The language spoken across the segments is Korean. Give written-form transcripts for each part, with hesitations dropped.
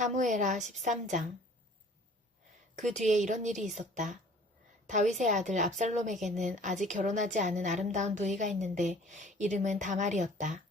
사무엘하 13장. 그 뒤에 이런 일이 있었다. 다윗의 아들 압살롬에게는 아직 결혼하지 않은 아름다운 누이가 있는데 이름은 다말이었다.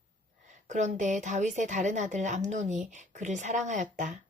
그런데 다윗의 다른 아들 암논이 그를 사랑하였다.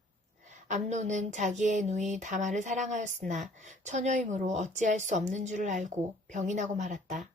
암논은 자기의 누이 다말을 사랑하였으나 처녀이므로 어찌할 수 없는 줄을 알고 병이 나고 말았다.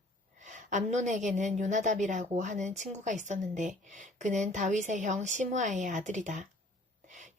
암논에게는 요나답이라고 하는 친구가 있었는데 그는 다윗의 형 시므아의 아들이다.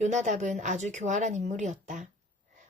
요나답은 아주 교활한 인물이었다.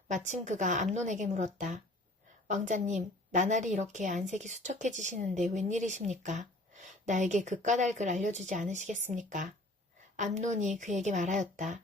마침 그가 암논에게 물었다. 왕자님, 나날이 이렇게 안색이 수척해지시는데 웬일이십니까? 나에게 그 까닭을 알려주지 않으시겠습니까? 암논이 그에게 말하였다.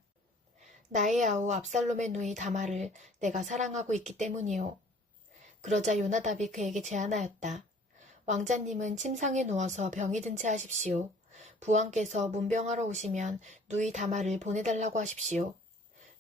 나의 아우 압살롬의 누이 다말을 내가 사랑하고 있기 때문이요. 그러자 요나답이 그에게 제안하였다. 왕자님은 침상에 누워서 병이 든 채 하십시오. 부왕께서 문병하러 오시면 누이 다말을 보내달라고 하십시오.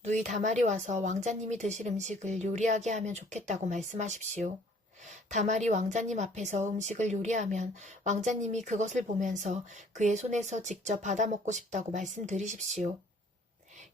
누이 다말이 와서 왕자님이 드실 음식을 요리하게 하면 좋겠다고 말씀하십시오. 다말이 왕자님 앞에서 음식을 요리하면 왕자님이 그것을 보면서 그의 손에서 직접 받아먹고 싶다고 말씀드리십시오.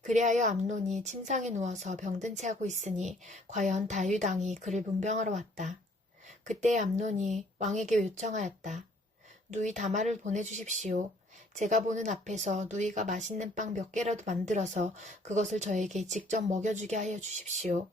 그리하여 암논이 침상에 누워서 병든 채 하고 있으니 과연 다윗 왕이 그를 문병하러 왔다. 그때 암논이 왕에게 요청하였다. 누이 다말을 보내주십시오. 제가 보는 앞에서 누이가 맛있는 빵 몇 개라도 만들어서 그것을 저에게 직접 먹여주게 하여 주십시오.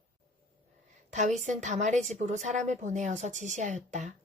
다윗은 다말의 집으로 사람을 보내어서 지시하였다.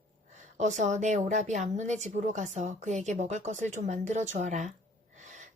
어서 내 오라비 암논의 집으로 가서 그에게 먹을 것을 좀 만들어 주어라.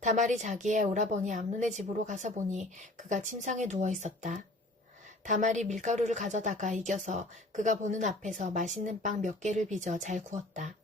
다말이 자기의 오라버니 암논의 집으로 가서 보니 그가 침상에 누워 있었다. 다말이 밀가루를 가져다가 이겨서 그가 보는 앞에서 맛있는 빵 몇 개를 빚어 잘 구웠다.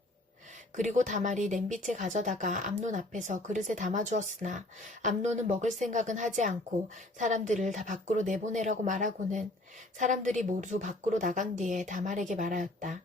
그리고 다말이 냄비채 가져다가 암논 앞에서 그릇에 담아주었으나 암논은 먹을 생각은 하지 않고 사람들을 다 밖으로 내보내라고 말하고는 사람들이 모두 밖으로 나간 뒤에 다말에게 말하였다.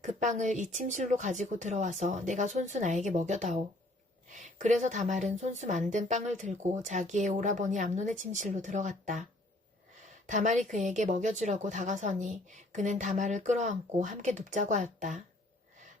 그 빵을 이 침실로 가지고 들어와서 내가 손수 나에게 먹여다오. 그래서 다말은 손수 만든 빵을 들고 자기의 오라버니 암논의 침실로 들어갔다. 다말이 그에게 먹여주려고 다가서니 그는 다말을 끌어안고 함께 눕자고 하였다.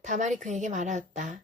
다말이 그에게 말하였다.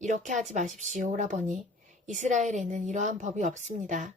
이렇게 하지 마십시오, 오라버니. 이스라엘에는 이러한 법이 없습니다.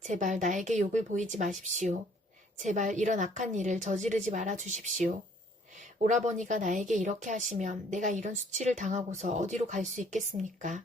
제발 나에게 욕을 보이지 마십시오. 제발 이런 악한 일을 저지르지 말아 주십시오. 오라버니가 나에게 이렇게 하시면 내가 이런 수치를 당하고서 어디로 갈 수 있겠습니까?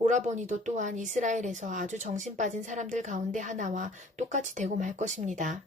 오라버니도 또한 이스라엘에서 아주 정신 빠진 사람들 가운데 하나와 똑같이 되고 말 것입니다.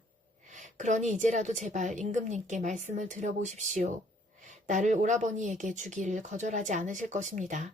그러니 이제라도 제발 임금님께 말씀을 드려보십시오. 나를 오라버니에게 주기를 거절하지 않으실 것입니다.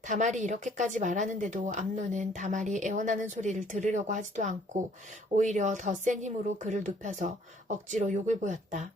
다말이 이렇게까지 말하는데도 암논은 다말이 애원하는 소리를 들으려고 하지도 않고 오히려 더 센 힘으로 그를 눕혀서 억지로 욕을 보였다.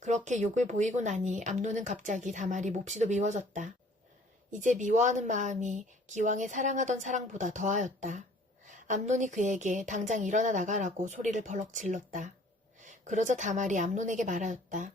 그렇게 욕을 보이고 나니 암논은 갑자기 다말이 몹시도 미워졌다. 이제 미워하는 마음이 기왕에 사랑하던 사랑보다 더하였다. 암논이 그에게 당장 일어나 나가라고 소리를 벌럭 질렀다. 그러자 다말이 암논에게 말하였다.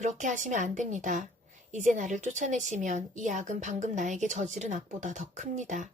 그렇게 하시면 안 됩니다. 이제 나를 쫓아내시면 이 악은 방금 나에게 저지른 악보다 더 큽니다.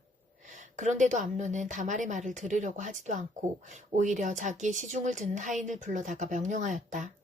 그런데도 암논은 다말의 말을 들으려고 하지도 않고 오히려 자기의 시중을 드는 하인을 불러다가 명령하였다.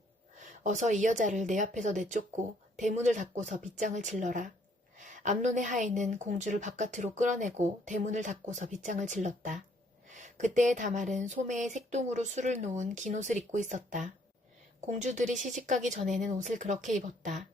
어서 이 여자를 내 앞에서 내쫓고 대문을 닫고서 빗장을 질러라. 암논의 하인은 공주를 바깥으로 끌어내고 대문을 닫고서 빗장을 질렀다. 그때의 다말은 소매에 색동으로 술을 놓은 긴 옷을 입고 있었다. 공주들이 시집가기 전에는 옷을 그렇게 입었다.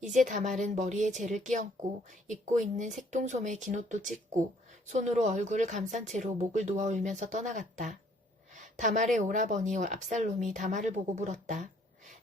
이제 다말은 머리에 재를 끼얹고 입고 있는 색동소매 긴 옷도 찢고 손으로 얼굴을 감싼 채로 목을 놓아 울면서 떠나갔다. 다말의 오라버니 압살롬이 다말을 보고 물었다.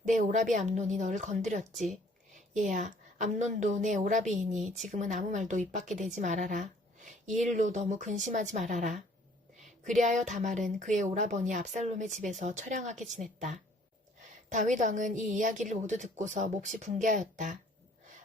내 오라비 암논이 너를 건드렸지. 얘야, 암논도 내 오라비이니 지금은 아무 말도 입 밖에 내지 말아라. 이 일로 너무 근심하지 말아라. 그리하여 다말은 그의 오라버니 압살롬의 집에서 처량하게 지냈다. 다윗 왕은 이 이야기를 모두 듣고서 몹시 분개하였다.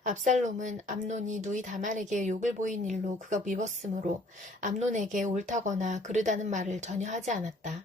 압살롬은 암논이 누이 다말에게 욕을 보인 일로 그가 미웠으므로 암논에게 옳다거나 그르다는 말을 전혀 하지 않았다.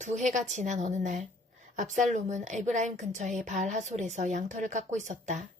2해가 지난 어느 날 압살롬은 에브라임 근처의 바알 하솔에서 양털을 깎고 있었다.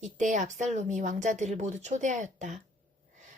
이때 압살롬이 왕자들을 모두 초대하였다.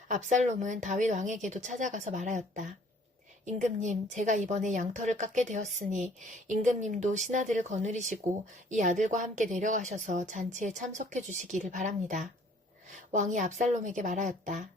압살롬은 다윗 왕에게도 찾아가서 말하였다. 임금님, 제가 이번에 양털을 깎게 되었으니 임금님도 신하들을 거느리시고 이 아들과 함께 내려가셔서 잔치에 참석해 주시기를 바랍니다. 왕이 압살롬에게 말하였다.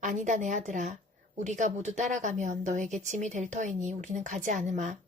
아니다 내 아들아. 우리가 모두 따라가면 너에게 짐이 될 터이니 우리는 가지 않으마.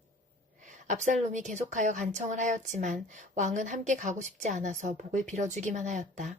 압살롬이 계속하여 간청을 하였지만 왕은 함께 가고 싶지 않아서 복을 빌어주기만 하였다.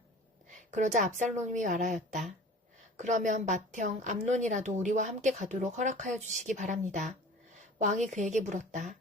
그러자 압살롬이 말하였다. 그러면 맏형 암논이라도 우리와 함께 가도록 허락하여 주시기 바랍니다. 왕이 그에게 물었다.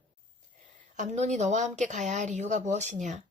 암논이 너와 함께 가야 할 이유가 무엇이냐?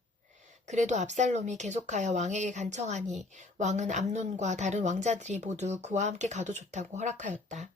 그래도 압살롬이 계속하여 왕에게 간청하니 왕은 암논과 다른 왕자들이 모두 그와 함께 가도 좋다고 허락하였다.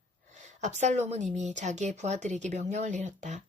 압살롬은 이미 자기의 부하들에게 명령을 내렸다.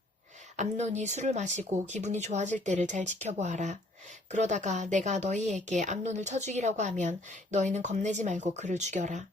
암논이 술을 마시고 기분이 좋아질 때를 잘 지켜보아라. 그러다가 내가 너희에게 암논을 쳐 죽이라고 하면 너희는 겁내지 말고 그를 죽여라.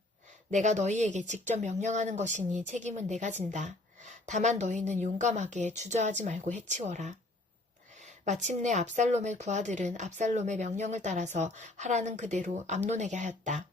내가 너희에게 직접 명령하는 것이니 책임은 내가 진다. 다만 너희는 용감하게 주저하지 말고 해치워라. 마침내 압살롬의 부하들은 압살롬의 명령을 따라서 하라는 그대로 암논에게 하였다.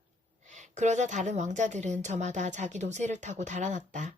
그러자 다른 왕자들은 저마다 자기 노새를 타고 달아났다.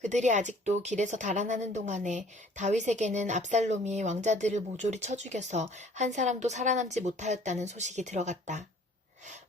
그들이 아직도 길에서 달아나는 동안에 다윗에게는 압살롬이 왕자들을 모조리 쳐 죽여서 한 사람도 살아남지 못하였다는 소식이 들어갔다.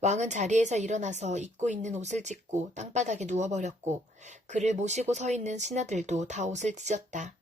왕은 자리에서 일어나서 입고 있는 옷을 찢고 땅바닥에 누워버렸고 그를 모시고 서 있는 신하들도 다 옷을 찢었다.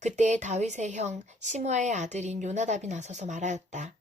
그때에 다윗의 형 시므아의 아들인 요나답이 나서서 말하였다.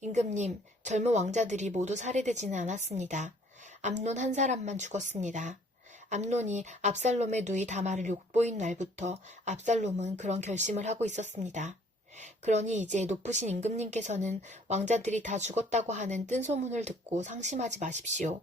임금님, 젊은 왕자들이 모두 살해되지는 않았습니다. 암논 한 사람만 죽었습니다. 암논이 압살롬의 누이 다말을 욕보인 날부터 압살롬은 그런 결심을 하고 있었습니다. 그러니 이제 높으신 임금님께서는 왕자들이 다 죽었다고 하는 뜬소문을 듣고 상심하지 마십시오.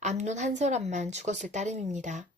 암논 한 사람만 죽었을 따름입니다.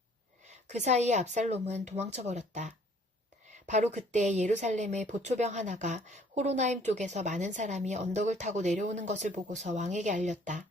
그 사이에 압살롬은 도망쳐버렸다. 바로 그때 예루살렘의 보초병 하나가 호로나임 쪽에서 많은 사람이 언덕을 타고 내려오는 것을 보고서 왕에게 알렸다.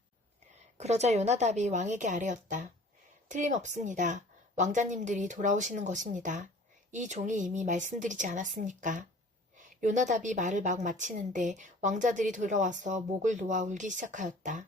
그러자 요나답이 왕에게 아뢰었다. 틀림없습니다. 왕자님들이 돌아오시는 것입니다. 이 종이 이미 말씀드리지 않았습니까? 요나답이 말을 막 마치는데 왕자들이 돌아와서 목을 놓아 울기 시작하였다.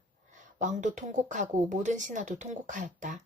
왕도 통곡하고 모든 신하도 통곡하였다.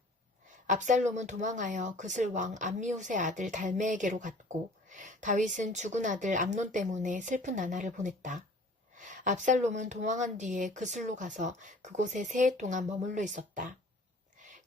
압살롬은 도망하여 그슬 왕 암미훗의 아들 달메에게로 갔고 다윗은 죽은 아들 암논 때문에 슬픈 나날을 보냈다. 압살롬은 도망한 뒤에 그슬로 가서 그곳에 3해 동안 머물러 있었다.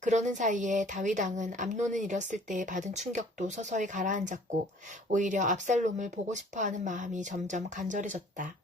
그러는 사이에 다윗 왕은 암논을 잃었을 때 받은 충격도 서서히 가라앉았고 오히려 압살롬을 보고 싶어하는 마음이 점점 간절해졌다.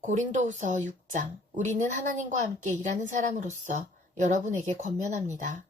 고린도후서 6장. 우리는 하나님과 함께 일하는 사람으로서 여러분에게 권면합니다.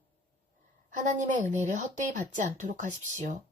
하나님의 은혜를 헛되이 받지 않도록 하십시오.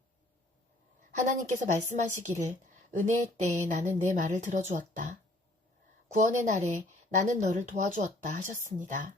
하나님께서 말씀하시기를 은혜의 때에 나는 내 말을 들어주었다. 구원의 날에 나는 너를 도와주었다 하셨습니다.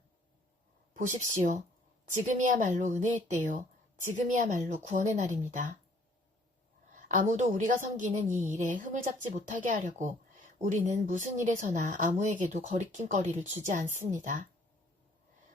보십시오. 지금이야말로 은혜의 때요. 지금이야말로 구원의 날입니다. 아무도 우리가 섬기는 이 일에 흠을 잡지 못하게 하려고 우리는 무슨 일에서나 아무에게도 거리낌거리를 주지 않습니다.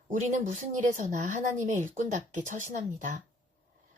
우리는 무슨 일에서나 하나님의 일꾼답게 처신합니다.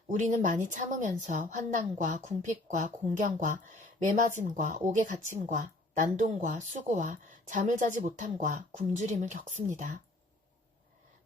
우리는 많이 참으면서 환난과 궁핍과 공경과 매맞음과 옥에 갇힘과 난동과 수고와 잠을 자지 못함과 굶주림을 겪습니다.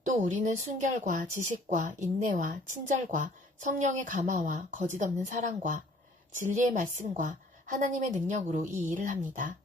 또 우리는 순결과 지식과 인내와 친절과 성령의 감화와 거짓없는 사랑과 진리의 말씀과 하나님의 능력으로 이 일을 합니다.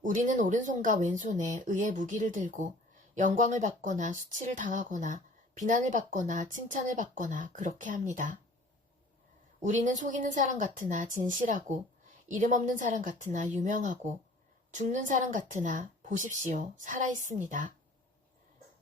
우리는 오른손과 왼손에 의의 무기를 들고 영광을 받거나 수치를 당하거나 비난을 받거나 칭찬을 받거나 그렇게 합니다. 우리는 속이는 사람 같으나 진실하고 이름 없는 사람 같으나 유명하고 죽는 사람 같으나 보십시오. 살아있습니다.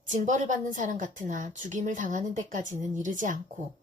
징벌을 받는 사람 같으나 죽임을 당하는 데까지는 이르지 않고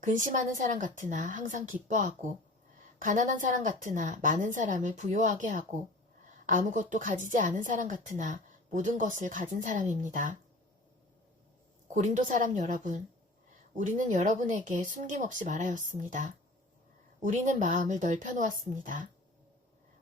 근심하는 사람 같으나 항상 기뻐하고 가난한 사람 같으나 많은 사람을 부요하게 하고 아무것도 가지지 않은 사람 같으나 모든 것을 가진 사람입니다. 고린도 사람 여러분, 우리는 여러분에게 숨김없이 말하였습니다. 우리는 마음을 넓혀 놓았습니다.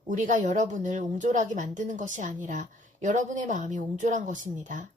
우리가 여러분을 옹졸하게 만드는 것이 아니라 여러분의 마음이 옹졸한 것입니다.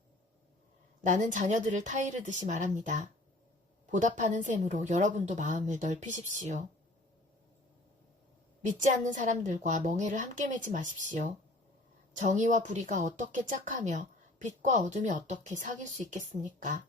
나는 자녀들을 타이르듯이 말합니다. 보답하는 셈으로 여러분도 마음을 넓히십시오. 믿지 않는 사람들과 멍해를 함께 매지 마십시오. 정의와 불의가 어떻게 짝하며 빛과 어둠이 어떻게 사귈 수 있겠습니까?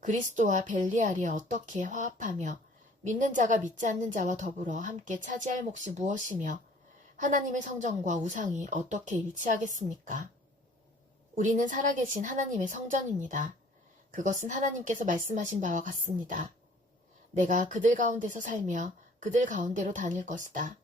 그리스도와 벨리알이 어떻게 화합하며 믿는 자가 믿지 않는 자와 더불어 함께 차지할 몫이 무엇이며 하나님의 성전과 우상이 어떻게 일치하겠습니까? 우리는 살아계신 하나님의 성전입니다. 그것은 하나님께서 말씀하신 바와 같습니다. 내가 그들 가운데서 살며 그들 가운데로 다닐 것이다.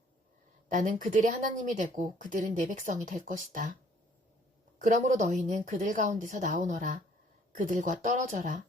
나는 그들의 하나님이 되고 그들은 내 백성이 될 것이다. 그러므로 너희는 그들 가운데서 나오너라. 그들과 떨어져라.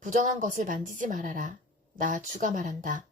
부정한 것을 만지지 말아라. 나 주가 말한다.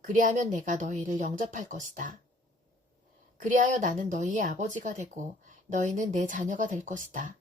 그리하면 내가 너희를 영접할 것이다. 그리하여 나는 너희의 아버지가 되고 너희는 내 자녀가 될 것이다.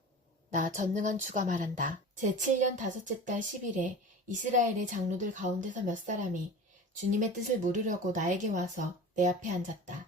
나 전능한 주가 말한다. 제7년 다섯째 달 10일에 이스라엘의 장로들 가운데서 몇 사람이 주님의 뜻을 물으려고 나에게 와서 내 앞에 앉았다.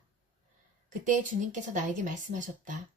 그때 주님께서 나에게 말씀하셨다.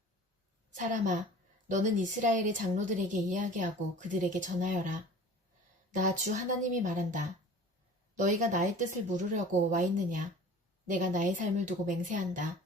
사람아, 너는 이스라엘의 장로들에게 이야기하고 그들에게 전하여라. 나 주 하나님이 말한다. 너희가 나의 뜻을 물으려고 와 있느냐? 내가 나의 삶을 두고 맹세한다.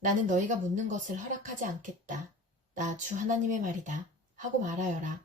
나는 너희가 묻는 것을 허락하지 않겠다. 나 주 하나님의 말이다. 하고 말하여라.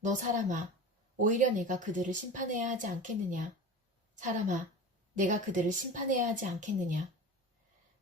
너 사람아, 오히려 내가 그들을 심판해야 하지 않겠느냐? 사람아, 내가 그들을 심판해야 하지 않겠느냐?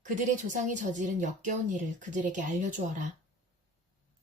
그들의 조상이 저지른 역겨운 일을 그들에게 알려주어라.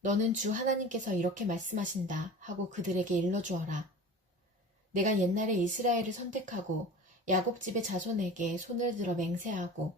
너는 주 하나님께서 이렇게 말씀하신다 하고 그들에게 일러주어라. 내가 옛날에 이스라엘을 선택하고 야곱 집의 자손에게 손을 들어 맹세하고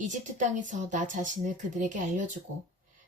이집트 땅에서 나 자신을 그들에게 알려주고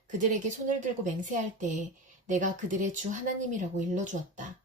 그들에게 손을 들고 맹세할 때에 내가 그들의 주 하나님이라고 일러주었다.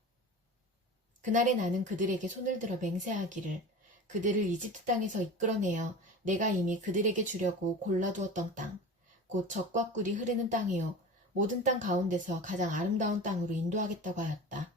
그날에 나는 그들에게 손을 들어 맹세하기를 그들을 이집트 땅에서 이끌어내어 내가 이미 그들에게 주려고 골라두었던 땅, 곧 젖과 꿀이 흐르는 땅이요 모든 땅 가운데서 가장 아름다운 땅으로 인도하겠다고 하였다.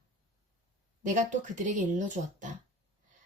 내가 또 그들에게 일러주었다.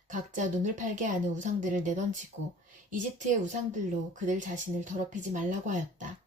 각자 눈을 팔게 하는 우상들을 내던지고 이집트의 우상들로 그들 자신을 더럽히지 말라고 하였다.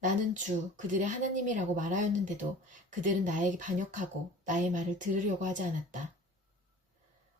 나는 주 그들의 하나님이라고 말하였는데도 그들은 나에게 반역하고 나의 말을 들으려고 하지 않았다.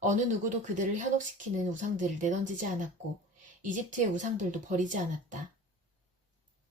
어느 누구도 그들을 현혹시키는 우상들을 내던지지 않았고 이집트의 우상들도 버리지 않았다.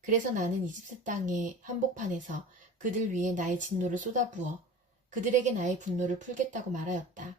그래서 나는 이집트 땅의 한복판에서 그들 위에 나의 진노를 쏟아부어 그들에게 나의 분노를 풀겠다고 말하였다.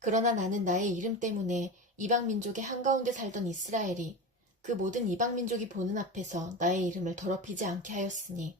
그러나 나는 나의 이름 때문에 이방 민족의 한가운데 살던 이스라엘이 그 모든 이방 민족이 보는 앞에서 나의 이름을 더럽히지 않게 하였으니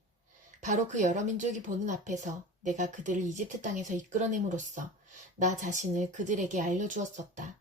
바로 그 여러 민족이 보는 앞에서 내가 그들을 이집트 땅에서 이끌어냄으로써 나 자신을 그들에게 알려주었었다.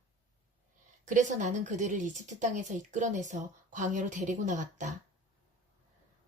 그래서 나는 그들을 이집트 땅에서 이끌어내서 광야로 데리고 나갔다.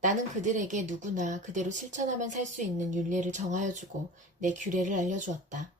나는 그들에게 누구나 그대로 실천하면 살 수 있는 율례를 정하여주고 내 규례를 알려주었다.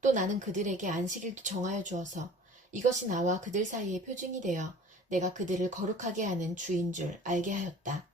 또 나는 그들에게 안식일도 정하여 주어서 이것이 나와 그들 사이의 표징이 되어 내가 그들을 거룩하게 하는 주인 줄 알게 하였다.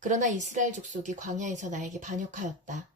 그러나 이스라엘 족속이 광야에서 나에게 반역하였다.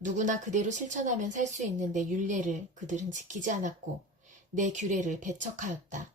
누구나 그대로 실천하면 살 수 있는 내 율례를 그들은 지키지 않았고 내 규례를 배척하였다.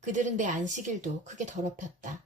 그들은 내 안식일도 크게 더럽혔다.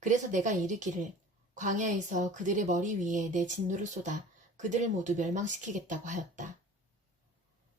그래서 내가 이르기를 광야에서 그들의 머리 위에 내 진노를 쏟아 그들을 모두 멸망시키겠다고 하였다.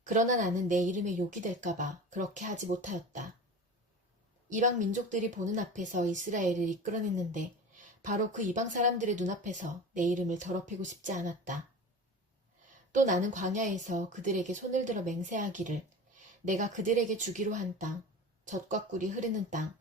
그러나 나는 내 이름에 욕이 될까봐 그렇게 하지 못하였다. 이방 민족들이 보는 앞에서 이스라엘을 이끌어냈는데 바로 그 이방 사람들의 눈앞에서 내 이름을 더럽히고 싶지 않았다. 또 나는 광야에서 그들에게 손을 들어 맹세하기를 내가 그들에게 주기로 한 땅, 젖과 꿀이 흐르는 땅,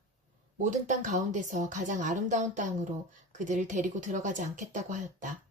모든 땅 가운데서 가장 아름다운 땅으로 그들을 데리고 들어가지 않겠다고 하였다.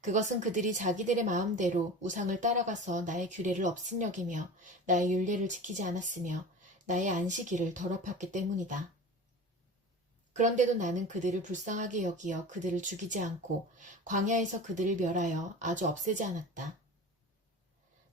그것은 그들이 자기들의 마음대로 우상을 따라가서 나의 규례를 업신여기며 나의 율례를 지키지 않았으며 나의 안식일을 더럽혔기 때문이다. 그런데도 나는 그들을 불쌍하게 여기어 그들을 죽이지 않고 광야에서 그들을 멸하여 아주 없애지 않았다.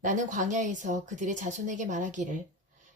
나는 광야에서 그들의 자손에게 말하기를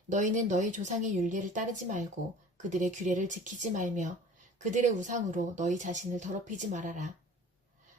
너희는 너희 조상의 율례를 따르지 말고 그들의 규례를 지키지 말며 그들의 우상으로 너희 자신을 더럽히지 말아라.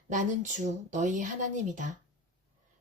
나는 주 너희의 하나님이다.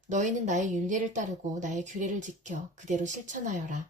너희는 나의 율례를 따르고 나의 규례를 지켜 그대로 실천하여라.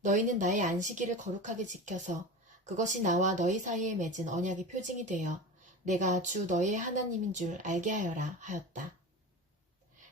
너희는 나의 안식일을 거룩하게 지켜서 그것이 나와 너희 사이에 맺은 언약의 표징이 되어 내가 주 너희의 하나님인 줄 알게 하여라 하였다.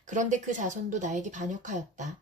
그런데 그 자손도 나에게 반역하였다.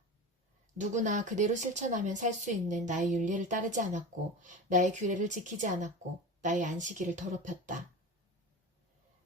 누구나 그대로 실천하면 살 수 있는 나의 율례를 따르지 않았고 나의 규례를 지키지 않았고 나의 안식일을 더럽혔다.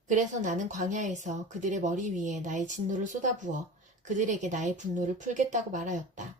그래서 나는 광야에서 그들의 머리 위에 나의 진노를 쏟아부어 그들에게 나의 분노를 풀겠다고 말하였다.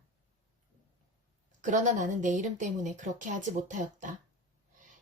그러나 나는 내 이름 때문에 그렇게 하지 못하였다.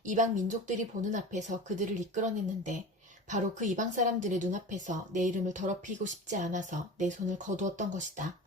이방 민족들이 보는 앞에서 그들을 이끌어냈는데 바로 그 이방 사람들의 눈앞에서 내 이름을 더럽히고 싶지 않아서 내 손을 거두었던 것이다.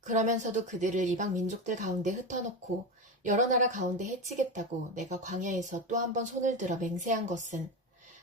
그러면서도 그들을 이방 민족들 가운데 흩어놓고 여러 나라 가운데 해치겠다고 내가 광야에서 또 한 번 손을 들어 맹세한 것은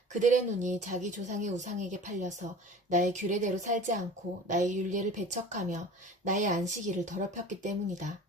그들의 눈이 자기 조상의 우상에게 팔려서 나의 규례대로 살지 않고 나의 율례를 배척하며 나의 안식일을 더럽혔기 때문이다.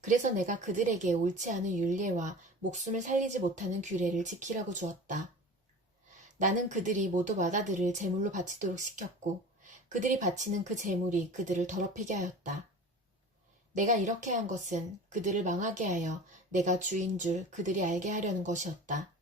그래서 내가 그들에게 옳지 않은 율례와 목숨을 살리지 못하는 규례를 지키라고 주었다. 나는 그들이 모두 마다들을 제물로 바치도록 시켰고 그들이 바치는 그 제물이 그들을 더럽히게 하였다. 내가 이렇게 한 것은 그들을 망하게 하여 내가 주인 줄 그들이 알게 하려는 것이었다.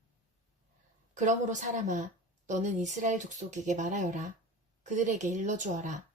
그러므로 사람아, 너는 이스라엘 족속에게 말하여라. 그들에게 일러주어라.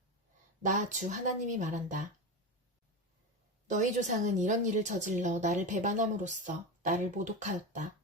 나 주 하나님이 말한다. 너희 조상은 이런 일을 저질러 나를 배반함으로써 나를 모독하였다.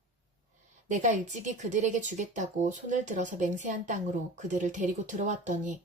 내가 일찍이 그들에게 주겠다고 손을 들어서 맹세한 땅으로 그들을 데리고 들어왔더니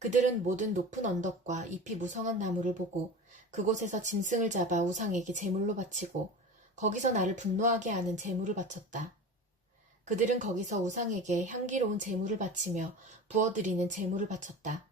그들은 모든 높은 언덕과 잎이 무성한 나무를 보고 그곳에서 짐승을 잡아 우상에게 제물로 바치고 거기서 나를 분노하게 하는 제물을 바쳤다. 그들은 거기서 우상에게 향기로운 제물을 바치며 부어드리는 제물을 바쳤다.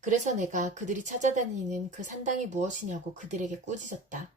그래서 내가 그들이 찾아다니는 그 산당이 무엇이냐고 그들에게 꾸짖었다.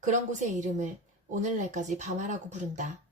그런 곳의 이름을 오늘날까지 바마라고 부른다.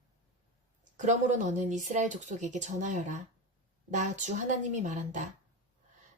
그러므로 너는 이스라엘 족속에게 전하여라. 나 주 하나님이 말한다.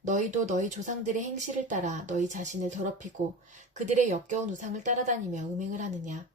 너희도 너희 조상들의 행실을 따라 너희 자신을 더럽히고 그들의 역겨운 우상을 따라다니며 음행을 하느냐.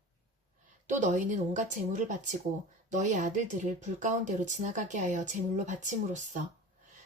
또 너희는 온갖 제물을 바치고 너희 아들들을 불 가운데로 지나가게 하여 제물로 바침으로써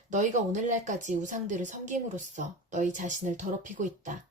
너희가 오늘날까지 우상들을 섬김으로써 너희 자신을 더럽히고 있다.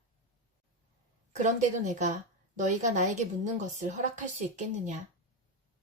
그런데도 내가 너희가 나에게 묻는 것을 허락할 수 있겠느냐?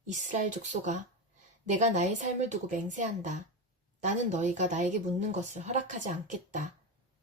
이스라엘 족속아, 내가 나의 삶을 두고 맹세한다. 나는 너희가 나에게 묻는 것을 허락하지 않겠다.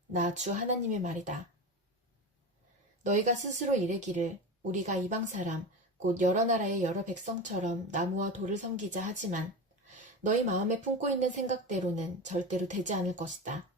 나 주 하나님의 말이다. 너희가 스스로 이르기를 우리가 이방 사람 곧 여러 나라의 여러 백성처럼 나무와 돌을 섬기자 하지만 너희 마음에 품고 있는 생각대로는 절대로 되지 않을 것이다.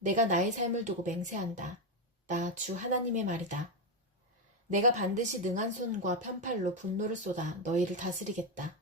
내가 나의 삶을 두고 맹세한다. 나 주 하나님의 말이다. 내가 반드시 능한 손과 편팔로 분노를 쏟아 너희를 다스리겠다.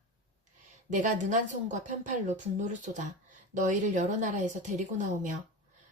내가 능한 손과 편팔로 분노를 쏟아 너희를 여러 나라에서 데리고 나오며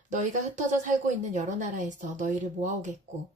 너희가 흩어져 살고 있는 여러 나라에서 너희를 모아오겠고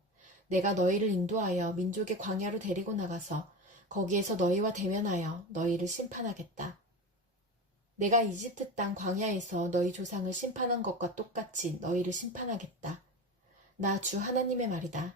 내가 너희를 인도하여 민족의 광야로 데리고 나가서 거기에서 너희와 대면하여 너희를 심판하겠다. 내가 이집트 땅 광야에서 너희 조상을 심판한 것과 똑같이 너희를 심판하겠다. 나 주 하나님의 말이다.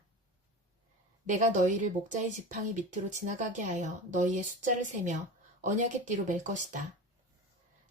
내가 너희를 목자의 지팡이 밑으로 지나가게 하여 너희의 숫자를 세며 언약의 띠로 맬 것이다.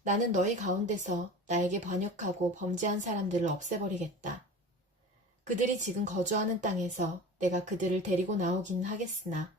나는 너희 가운데서 나에게 반역하고 범죄한 사람들을 없애버리겠다. 그들이 지금 거주하는 땅에서 내가 그들을 데리고 나오기는 하겠으나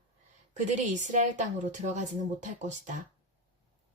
그들이 이스라엘 땅으로 들어가지는 못할 것이다.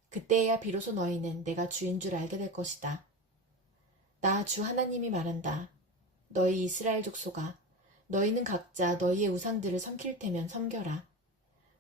그때에야 비로소 너희는 내가 주인 줄 알게 될 것이다. 나 주 하나님이 말한다. 너희 이스라엘 족속아, 너희는 각자 너희의 우상들을 섬길 테면 섬겨라.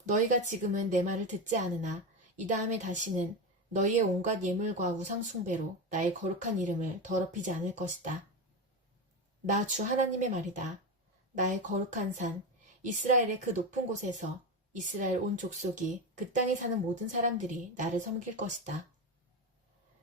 너희가 지금은 내 말을 듣지 않으나 이 다음에 다시는 너희의 온갖 예물과 우상 숭배로 나의 거룩한 이름을 더럽히지 않을 것이다. 나 주 하나님의 말이다. 나의 거룩한 산, 이스라엘의 그 높은 곳에서 이스라엘 온 족속이 그 땅에 사는 모든 사람들이 나를 섬길 것이다.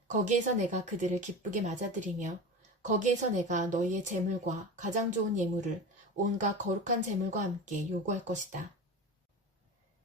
거기에서 내가 그들을 기쁘게 맞아들이며 거기에서 내가 너희의 재물과 가장 좋은 예물을 온갖 거룩한 재물과 함께 요구할 것이다.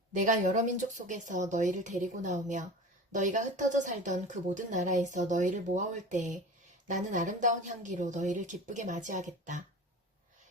내가 여러 민족 속에서 너희를 데리고 나오며 너희가 흩어져 살던 그 모든 나라에서 너희를 모아올 때에 나는 아름다운 향기로 너희를 기쁘게 맞이하겠다.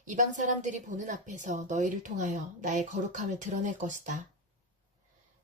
이방 사람들이 보는 앞에서 너희를 통하여 나의 거룩함을 드러낼 것이다.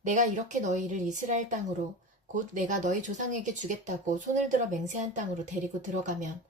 내가 이렇게 너희를 이스라엘 땅으로 곧 내가 너희 조상에게 주겠다고 손을 들어 맹세한 땅으로 데리고 들어가면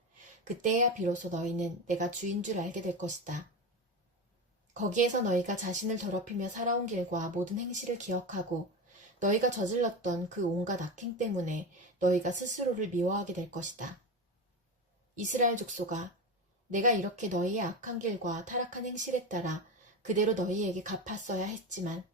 그때야 비로소 너희는 내가 주인 줄 알게 될 것이다. 거기에서 너희가 자신을 더럽히며 살아온 길과 모든 행실을 기억하고 너희가 저질렀던 그 온갖 악행 때문에 너희가 스스로를 미워하게 될 것이다. 이스라엘 족속아, 내가 이렇게 너희의 악한 길과 타락한 행실에 따라 그대로 너희에게 갚았어야 했지만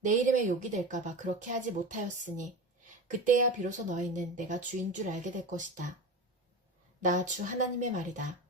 내 이름에 욕이 될까봐 그렇게 하지 못하였으니 그때야 비로소 너희는 내가 주인 줄 알게 될 것이다. 나 주 하나님의 말이다.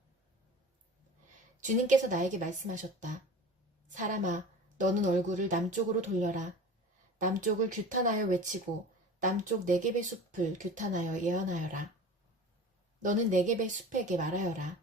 주님께서 나에게 말씀하셨다. 사람아, 너는 얼굴을 남쪽으로 돌려라. 남쪽을 규탄하여 외치고 남쪽 네겝의 숲을 규탄하여 예언하여라. 너는 네겝의 숲에게 말하여라.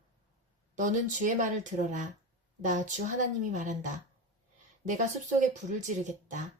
너는 주의 말을 들어라. 나 주 하나님이 말한다. 내가 숲속에 불을 지르겠다.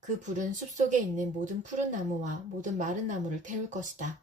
그 불은 숲속에 있는 모든 푸른 나무와 모든 마른 나무를 태울 것이다.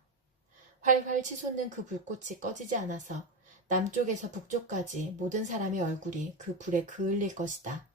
활활 치솟는 그 불꽃이 꺼지지 않아서 남쪽에서 북쪽까지 모든 사람의 얼굴이 그 불에 그을릴 것이다.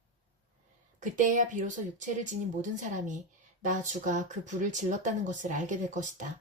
그때야 비로소 육체를 지닌 모든 사람이 나 주가 그 불을 질렀다는 것을 알게 될 것이다.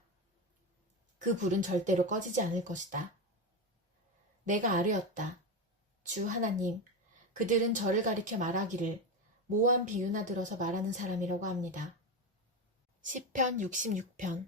그 불은 절대로 꺼지지 않을 것이다. 내가 아뢰었다. 주 하나님, 그들은 저를 가리켜 말하기를 모호한 비유나 들어서 말하는 사람이라고 합니다. 시편 66편.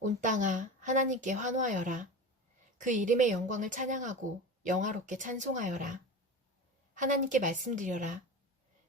온 땅아 하나님께 환호하여라. 그 이름의 영광을 찬양하고 영화롭게 찬송하여라. 하나님께 말씀드려라.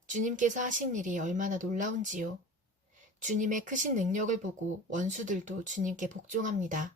주님께서 하신 일이 얼마나 놀라운지요. 주님의 크신 능력을 보고 원수들도 주님께 복종합니다.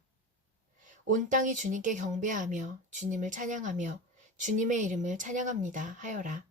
온 땅이 주님께 경배하며 주님을 찬양하며 주님의 이름을 찬양합니다 하여라.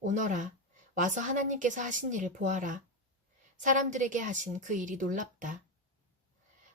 오너라, 와서 하나님께서 하신 일을 보아라. 사람들에게 하신 그 일이 놀랍다.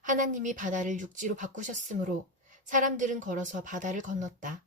하나님이 바다를 육지로 바꾸셨으므로 사람들은 걸어서 바다를 건넜다.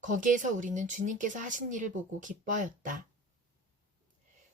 거기에서 우리는 주님께서 하신 일을 보고 기뻐하였다.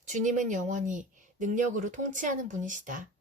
주님은 영원히 능력으로 통치하는 분이시다.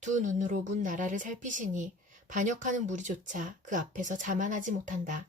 두 눈으로 문 나라를 살피시니 반역하는 무리조차 그 앞에서 자만하지 못한다.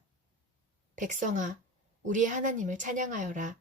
백성아, 우리의 하나님을 찬양하여라.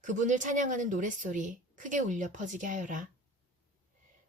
그분을 찬양하는 노랫소리 크게 울려 퍼지게 하여라.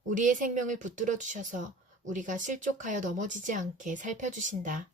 우리의 생명을 붙들어 주셔서 우리가 실족하여 넘어지지 않게 살펴주신다.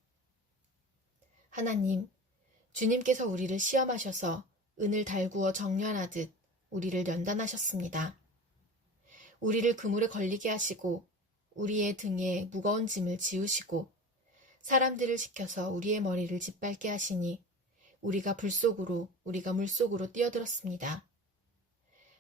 하나님, 주님께서 우리를 시험하셔서 은을 달구어 정렬하듯 우리를 연단하셨습니다. 우리를 그물에 걸리게 하시고 우리의 등에 무거운 짐을 지우시고 사람들을 시켜서 우리의 머리를 짓밟게 하시니 우리가 우리가 물속으로 뛰어들었습니다.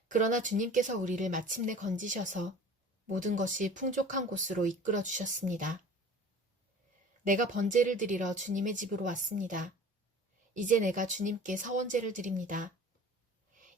그러나 주님께서 우리를 마침내 건지셔서 모든 것이 풍족한 곳으로 이끌어 주셨습니다. 내가 번제를 드리러 주님의 집으로 왔습니다. 이제 내가 주님께 서원제를 드립니다.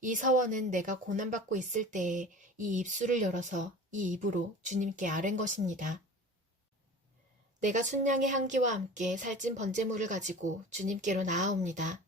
이 서원은 내가 고난받고 있을 때에 이 입술을 열어서 이 입으로 주님께 아뢰는 것입니다. 내가 순양의 향기와 함께 살찐 번제물을 가지고 주님께로 나아옵니다.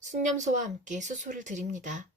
순념소와 함께 수소를 드립니다.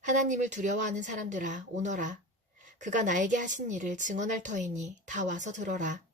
하나님을 두려워하는 사람들아, 오너라. 그가 나에게 하신 일을 증언할 터이니 다 와서 들어라.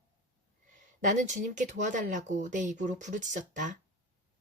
나는 주님께 도와달라고 내 입으로 부르짖었다.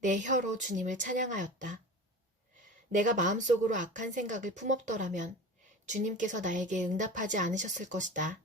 내 혀로 주님을 찬양하였다. 내가 마음속으로 악한 생각을 품었더라면 주님께서 나에게 응답하지 않으셨을 것이다.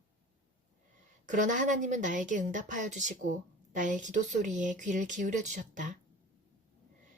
그러나 하나님은 나에게 응답하여 주시고 나의 기도 소리에 귀를 기울여 주셨다.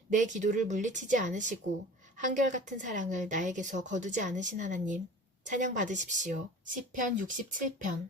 내 기도를 물리치지 않으시고 한결같은 사랑을 나에게서 거두지 않으신 하나님, 찬양 받으십시오. 시편 67편.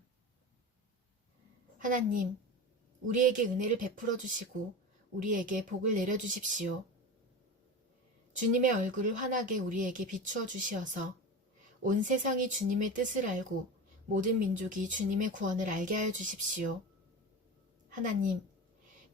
하나님, 우리에게 은혜를 베풀어 주시고 우리에게 복을 내려 주십시오. 주님의 얼굴을 환하게 우리에게 비추어 주시어서 온 세상이 주님의 뜻을 알고 모든 민족이 주님의 구원을 알게 하여 주십시오. 하나님,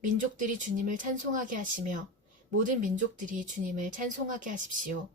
민족들이 주님을 찬송하게 하시며 모든 민족들이 주님을 찬송하게 하십시오.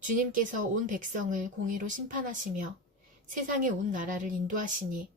주님께서 온 백성을 공의로 심판하시며 세상의 온 나라를 인도하시니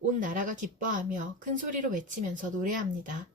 온 나라가 기뻐하며 큰 소리로 외치면서 노래합니다.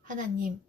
하나님,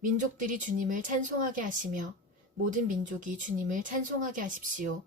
민족들이 주님을 찬송하게 하시며 모든 민족이 주님을 찬송하게 하십시오.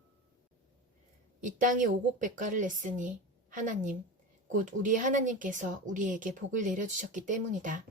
이 땅이 오곡백과를 냈으니 하나님, 곧 우리의 하나님께서 우리에게 복을 내려주셨기 때문이다.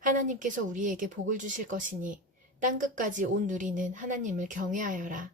하나님께서 우리에게 복을 주실 것이니 땅끝까지 온 누리는 하나님을 경외하여라.